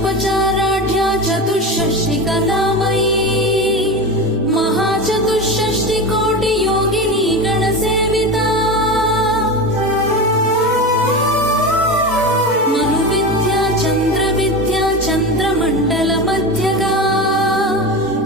षोडशोपचाराढ्या चतुष्षष्टिकलामयी महाचतुष्षष्टिकोटियोगिनी गणसेविता मनुविद्या चन्द्रविद्या चन्द्रमण्डलमध्यगा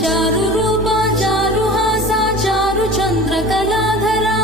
चारुरूपा चारुहासा चारुचन्द्रकलाधरा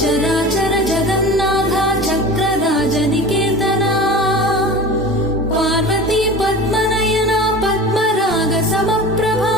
चराचर जगन्नाथा चक्रराजनिकेतना पार्वती पद्मनयना पद्मराग समप्रभा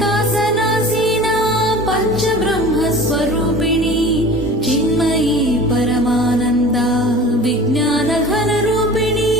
पञ्चप्रेतासनासीना पञ्चब्रह्मस्वरूपिणी चिन्मयी परमानन्दा विज्ञानघनरूपिणी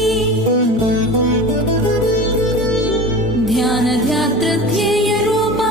ध्यानध्यातृध्येयरूपा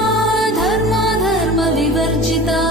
धर्माधर्मविवर्जिता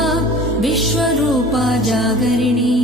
विश्वरूपा जागरिणी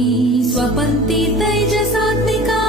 स्वपन्ती तैजसात्मिका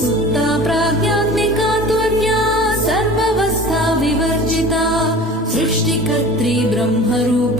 सुप्ता प्राज्ञात्मिका तुर्या सर्वावस्था विवर्जिता सृष्टिकर्त्री ब्रह्मरूपा